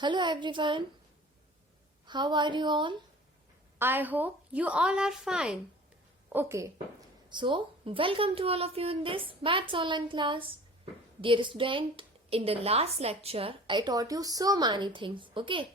Hello everyone, how are you all? I hope you all are fine. Okay, so welcome to all of you in this maths online class. Dear student, in the last lecture I taught you so many things. Okay,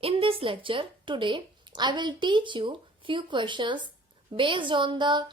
in this lecture today I will teach you few questions based on the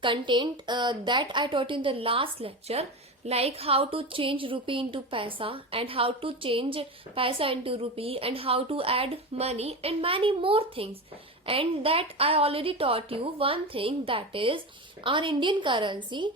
content that I taught in the last lecture, like how to change rupee into paisa and how to change paisa into rupee and how to add money and many more things. And that I already taught you one thing, that is our Indian currency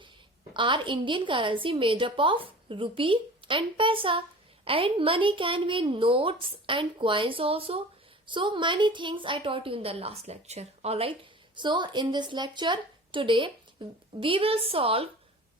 made up of rupee and paisa, and money can be notes and coins also. So many things I taught you in the last lecture. Alright, so in this lecture today we will solve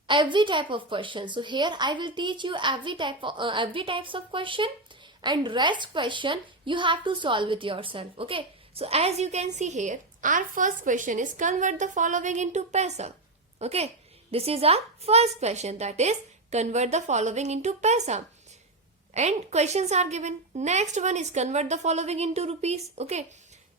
every type of question. So here I will teach you every types of question, and rest question you have to solve it yourself. Okay, so as you can see here, our first question is convert the following into paisa. Okay, this is our first question, that is convert the following into paisa. And questions are given. Next one is convert the following into rupees. Okay,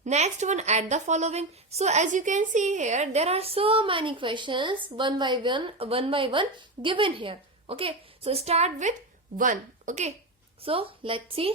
next one add the following. So as you can see here, there are so many questions one by one given here. Okay, so start with one. Okay, so let's see.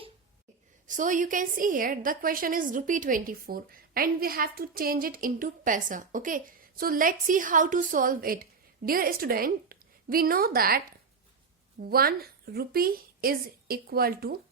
So you can see here the question is rupee 24 and we have to change it into paisa. Okay, so let's see how to solve it. Dear student, we know that 1 rupee is equal to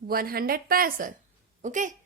100 paisa. Okay,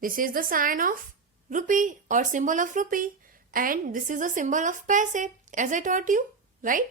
this is the sign of rupee or symbol of rupee, and this is the symbol of paise, as I taught you, right?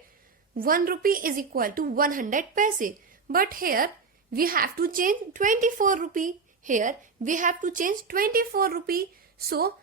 1 rupee is equal to 100 paise, but here we have to change 24 rupee. Here we have to change 24 rupee. So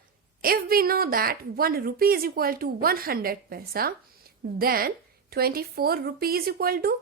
if we know that 1 rupee is equal to 100 paisa, then 24 rupee is equal to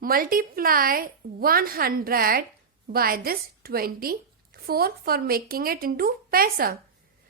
multiply 100 by this 24 for making it into paisa.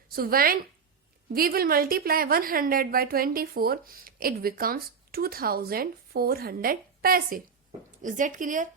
So when we will multiply 100 by 24, it becomes 2400 paise. Is that clear?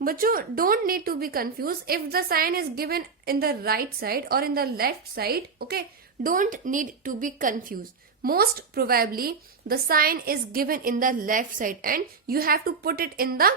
But you don't need to be confused if the sign is given in the right side or in the left side. Okay, don't need to be confused. Most probably the sign is given in the left side and you have to put it in the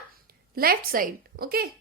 left side. Okay,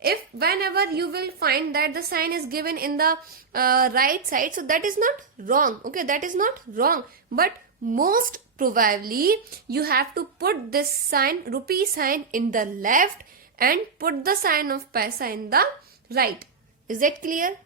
if whenever you will find that the sign is given in the right side, so that is not wrong. Okay, that is not wrong, but most probably you have to put this sign, rupee sign, in the left and put the sign of paisa in the right. Is that clear?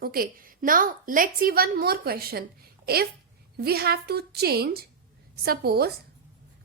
Okay, now let's see one more question. If we have to change, suppose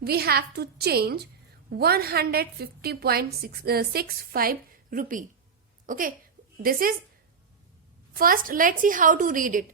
we have to change 150.65 rupee. Okay, this is first, let's see how to read it.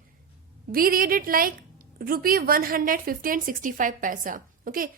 We read it like rupee 150 and 65 paisa. Okay,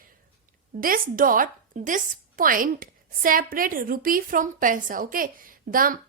this dot, this point separate rupee from paisa. Okay, the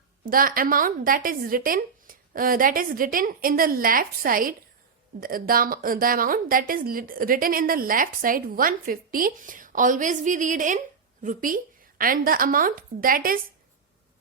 amount that is written in the left side, the amount that is written in the left side, 150, always we read in rupee, and the amount that is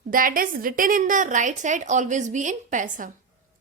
written in the right side always be in paisa.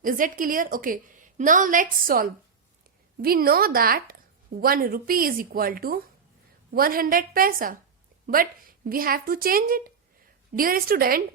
Is that clear? Okay, now let's solve. We know that 1 rupee is equal to 100 paisa, but we have to change it. Dear student,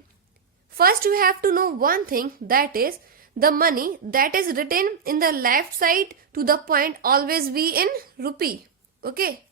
first we have to know one thing, that is the money that is written in the left side to the point always be in rupee. Okay,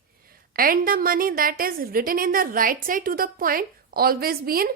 and the money that is written in the right side to the point always be in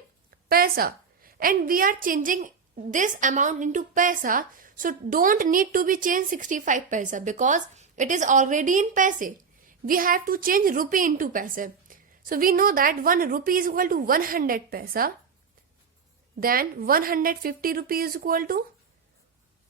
paisa, and we are changing this amount into paisa, so don't need to be changed 65 paisa because it is already in paise. We have to change rupee into paisa. So we know that 1 rupee is equal to 100 paisa, then 150 rupee is equal to,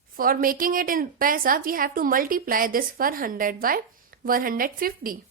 for making it in paisa, we have to multiply this 100 by 150.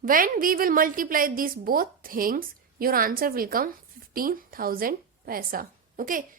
When we will multiply these both things, your answer will come 15,000 paisa. Okay,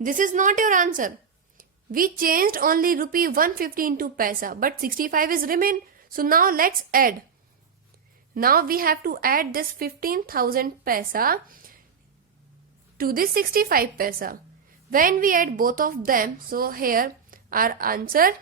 this is not your answer. We changed only rupee 150 into paisa, but 65 is remain. So now let's add. Now we have to add this 15,000 paisa to this 65 paisa. When we add both of them, so here our answer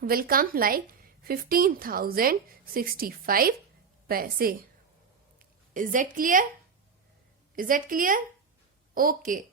will come like 15,065 paise. Is that clear? Is that clear? Okay.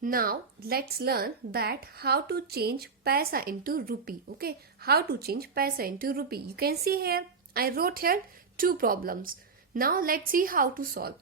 Now let's learn that how to change paisa into rupee. Okay, how to change paisa into rupee. You can see here I wrote here two problems. Now let's see how to solve.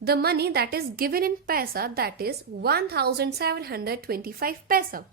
The money that is given in paisa, that is 1725 paisa,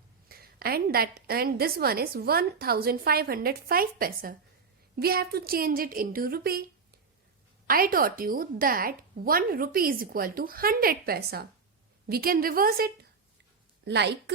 and this one is 1505 paisa. We have to change it into rupee. I taught you that 1 rupee is equal to 100 paisa. We can reverse it like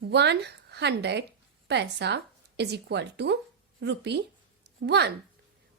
100 paisa is equal to rupee 1.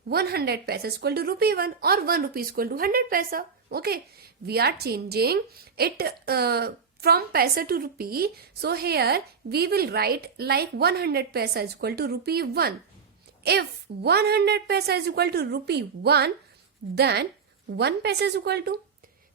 100 paisa is equal to rupee 1, or 1 rupee is equal to 100 paisa. Okay, we are changing it from paisa to rupee. So here we will write like 100 paisa is equal to rupee 1. If 100 paisa is equal to rupee 1, then 1 paisa is equal to,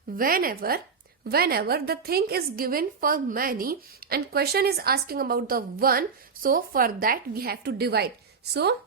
whenever the thing is given for many and question is asking about the 1, so for that we have to divide. So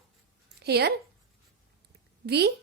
here we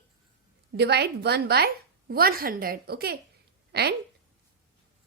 divide 1 by 100. Okay, and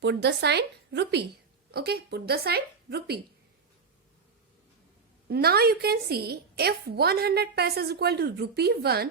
put the sign rupee. Okay, put the sign rupee. Now you can see if 100 paisa is equal to rupee 1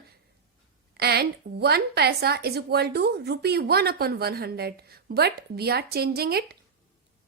and 1 paisa is equal to rupee 1 upon 100, but we are changing it.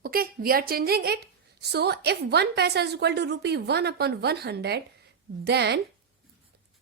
Okay, we are changing it. So if 1 paisa is equal to rupee 1 upon 100, then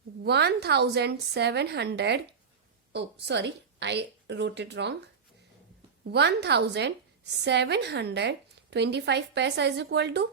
1700, oh sorry, I wrote it wrong, 1725 paisa is equal to.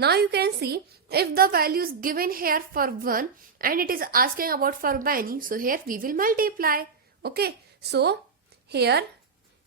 Now you can see if the value is given here for 1 and it is asking about for many, so here we will multiply. Okay, so here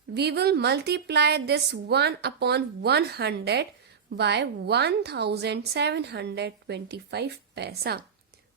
we will multiply this 1 upon 100 by 1725 paisa.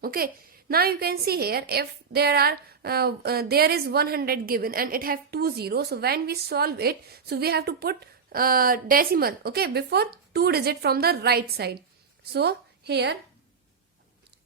Okay, now you can see here if there is 100 given and it have 2 zeros, so when we solve it, so we have to put decimal, okay, before 2 digit from the right side. So here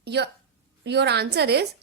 your answer is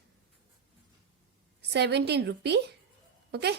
17 rupee. Okay,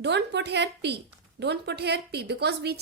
don't put here p, because we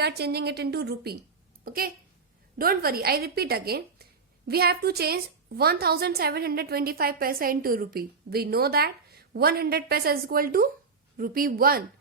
are changing it into rupee. Okay, don't worry, I repeat again, we have to change 1725 paisa into rupee. We know that 100 paisa is equal to rupee 1.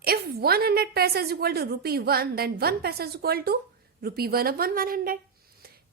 If 100 paisa is equal to rupee 1, then 1 paisa is equal to rupee 1 upon 100.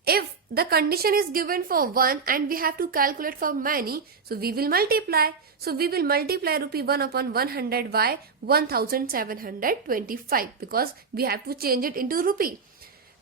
If the condition is given for 1 and we have to calculate for many, so we will multiply. So we will multiply rupee 1 upon 100 by 1725, because we have to change it into rupee.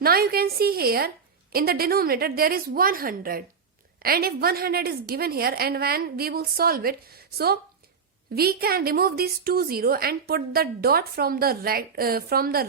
Now you can see here in the denominator there is 100, and if 100 is given here and when we will solve it, so we can remove this 20 and put the dot from the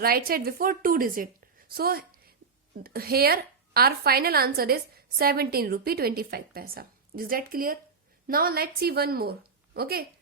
right side before 2 digit. So here our final answer is 17 rupee 25 paisa. Is that clear? Now let's see one more. Okay,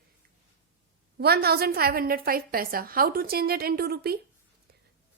1505 paisa. How to change it into rupee?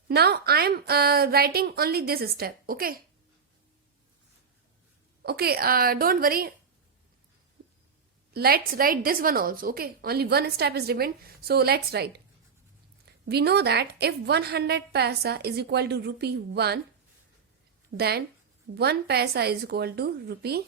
Now I am writing only this step. Okay. Okay, don't worry. Let's write this one also. Okay, only one step is remained. So let's write. We know that if 100 paisa is equal to rupee 1, then 1 paisa is equal to rupee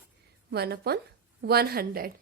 1 upon 100.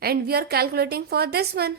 And we are calculating for this one.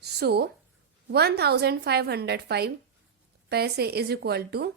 So 1505 paise is equal to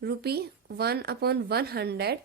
rupee 1 upon 100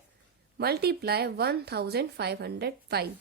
multiply 1505.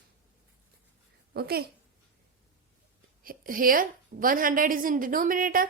Okay. Here 100 is in denominator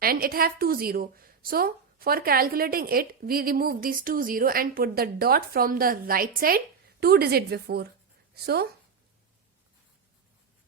and it have 20. So for calculating it, we remove this 20 and put the dot from the right side 2 digit before. So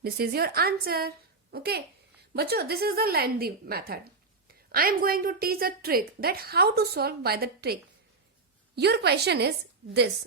this is your answer. Okay. Bacho, this is the lengthy method. I am going to teach a trick that how to solve by the trick. Your question is this.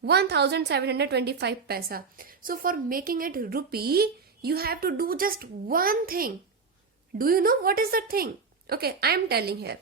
1725 paisa. So for making it rupee, you have to do just one thing. Do you know what is the thing? Okay, I am telling here.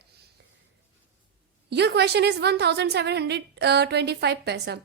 Your question is 1725 paisa.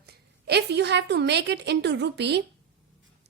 If you have to make it into rupee,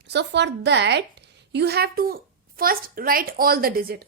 so for that you have to first write all the digit.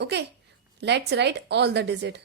Okay, let's write all the digit.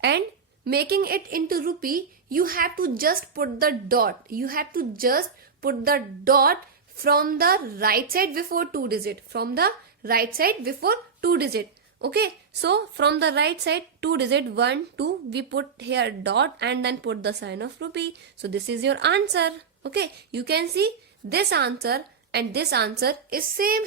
And making it into rupee, you have to just put the dot. You have to just put the dot from the right side before 2 digit. From the right side before 2 digit. Okay, so from the right side 2 digit 1, 2, we put here dot and then put the sign of rupee. So this is your answer. Okay, you can see this answer and this answer is same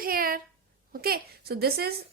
here. Okay, so this is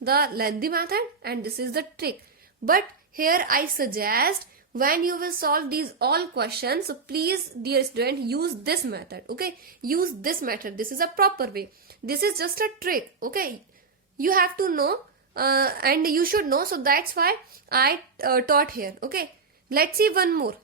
the lengthy method and this is the trick. But here I suggest when you will solve these all questions, so please dear student, use this method. Okay, use this method. This is a proper way. This is just a trick. Okay, you have to know and you should know, so that's why I taught here. Okay, let's see one more.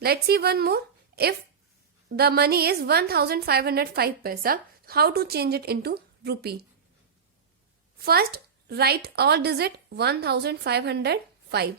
Let's see one more. If the money is 1505 paisa, how to change it into rupee? First write all digit 1505.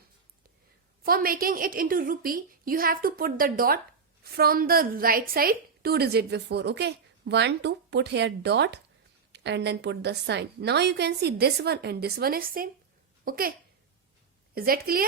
For making it into rupee, you have to put the dot from the right side 2 digit before. Okay, 1, 2, put here dot and then put the sign. Now you can see this one and this one is same. Okay, is that clear?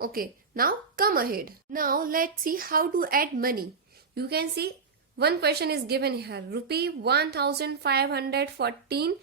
Okay, now come ahead. Now let's see how to add money. You can see one question is given here, rupee 1514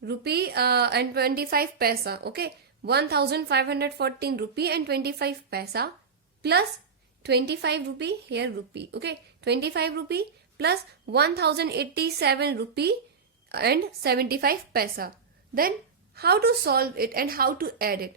rupee and 25 paisa. Okay, 1514 rupee and 25 paisa plus 25 rupee here rupee. Okay, 25 rupee plus 1087 rupee and 75 paisa. Then how to solve it and how to add it?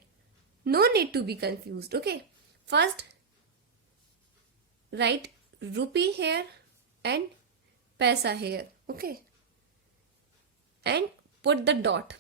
No need to be confused. Okay, first write rupee here and paisa here. Okay, and put the dot.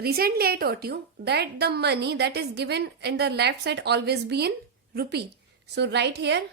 Recently I taught you that the money that is given in the left side always be in rupee. So write here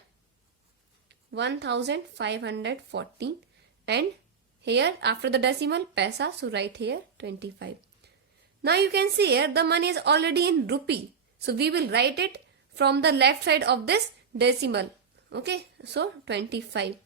1514 and here after the decimal paisa, so write here 25. Now you can see here the money is already in rupee. So we will write it from the left side of this decimal. Okay, so 25.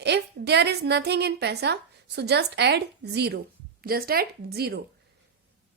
If there is nothing in paisa, so just add 0. Just add 0.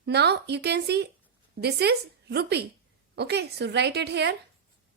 Now you can see this is rupee. Okay, so write it here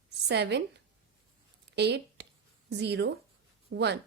7801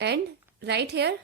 and write here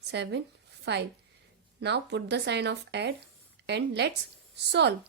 75. Now put the sign of add and let's solve.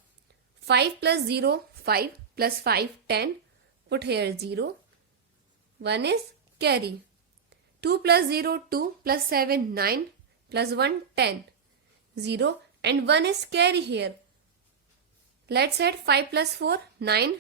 5 plus 0 5 plus 5 10. Put here 0. 1 is carry. 2 plus 0 2 plus 7 9 plus 1 10. 0 and 1 is carry here. Let's add 5 plus 4 9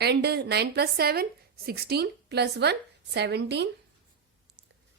and 9 plus 7 16 plus 1 17.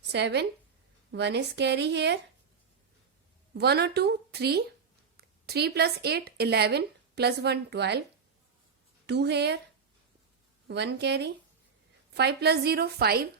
7 1 is carry here. 1 or 2 3. 3 plus 8 11 plus 1 12. 2 here. 1 carry. 5 plus 0 5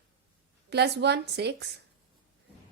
plus 1 6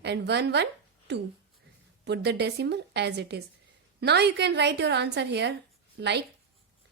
and 1 1 2. Put the decimal as it is. Now you can write your answer here like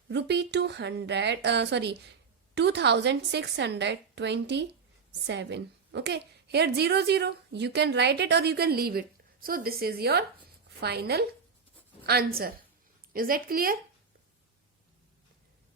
rupee 2627. Okay, here 00. You can write it or you can leave it. So this is your final answer. Is that clear?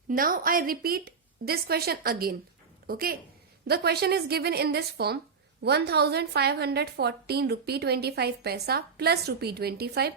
Now I repeat this question again. Okay, the question is given in this form: 1514 rupee 25 paisa plus rupee 25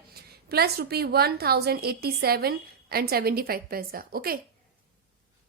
plus rupee 1087 and 75 paisa. Okay,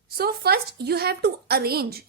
so first you have to arrange.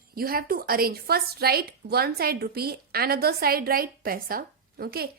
First write one side rupee, another side write paisa. Okay,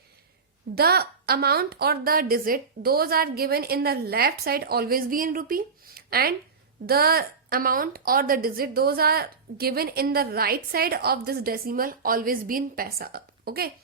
the amount or the digit, those are given in the left side always be in rupee, and the amount or the digit, those are given in the right side of this decimal always be in paisa. Okay,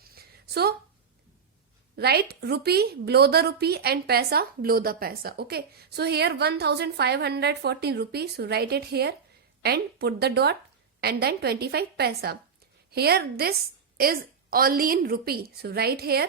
so write rupee below the rupee and paisa below the paisa. Okay, so here 1514 rupees, so write it here and put the dot. and then 25 paisa. Here this is only in rupee. So write here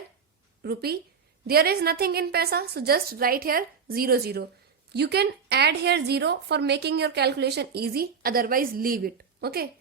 rupee. There is nothing in paisa. So just write here 00. You can add here 0 for making your calculation easy. Otherwise leave it. Okay.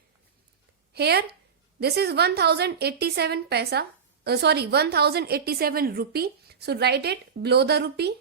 Here this is 1087 paisa. 1087 rupee. So write it below the rupee.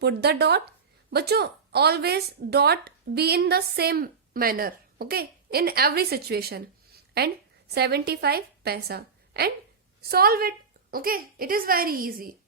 Put the dot. Bacho, always dot be in the same manner. Okay. In every situation. And 75 paisa. And solve it. Okay. It is very easy.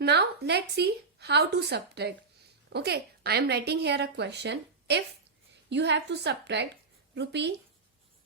Now let's see how to subtract. Okay. I am writing here a question. If you have to subtract rupee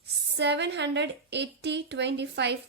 780.25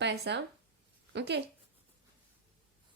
paisa, okay,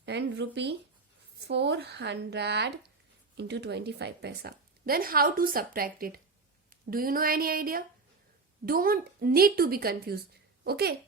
and rupee 400 into 25 paisa, then how to subtract it? Do you know any idea? Don't need to be confused. Okay,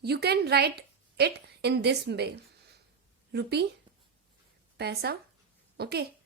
you can write it in this way: rupee paisa. Okay,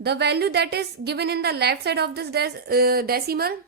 the value that is given in the left side of this decimal,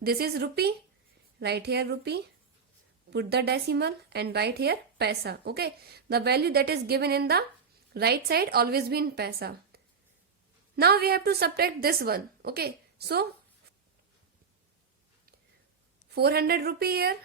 this is rupee. Write here rupee. Put the decimal and write here paisa. Okay. The value that is given in the right side always be in paisa. Now we have to subtract this one. Okay. So 400 rupee here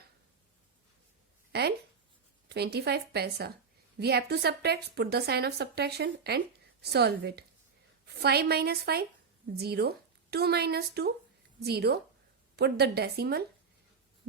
and 25 paisa. We have to subtract. Put the sign of subtraction and solve it. 5 minus 5, 0. 2 minus 2, 0. Put the decimal.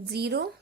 0,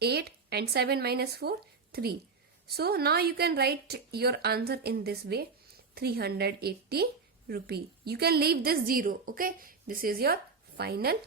8 and 7 minus 4, 3. So now you can write your answer in this way: 380 rupee. You can leave this 0. Okay. This is your final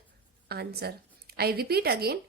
answer. I repeat again.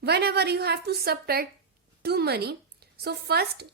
Whenever you have to subtract two money, so first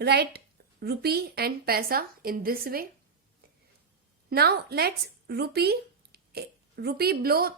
write rupee and paisa in this way. Now let's rupee below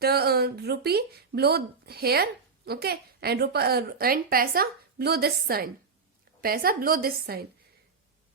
the rupee below here, okay, and paisa below this sign. Paisa below this sign.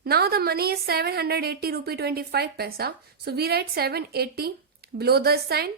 Now the money is 780 rupee 25 paisa. So we write 780 below this sign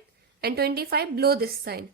and 25 below this sign.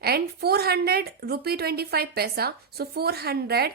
And 400 rupee 25 paisa. So 400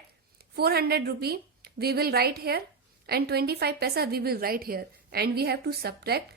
rupee we will write here and 25 paisa we will write here. And we have to subtract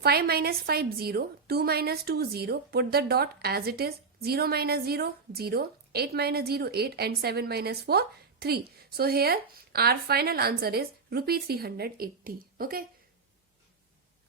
5 minus 5, 0. 2 minus 2, 0. Put the dot as it is. 0 minus 0, 0. 8 minus 0, 8. And 7 minus 4, 3. So here our final answer is rupee 380. Okay.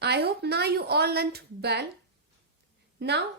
I hope now you all learnt well. Now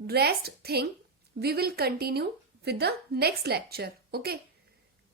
rest thing we will continue with the next lecture. Okay.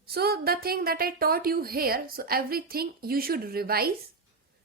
So the thing that I taught you here, so everything you should revise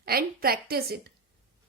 and practice it.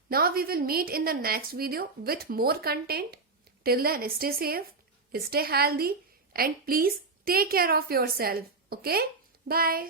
Now we will meet in the next video with more content. Till then, stay safe, stay healthy, and please take care of yourself. Okay? Bye.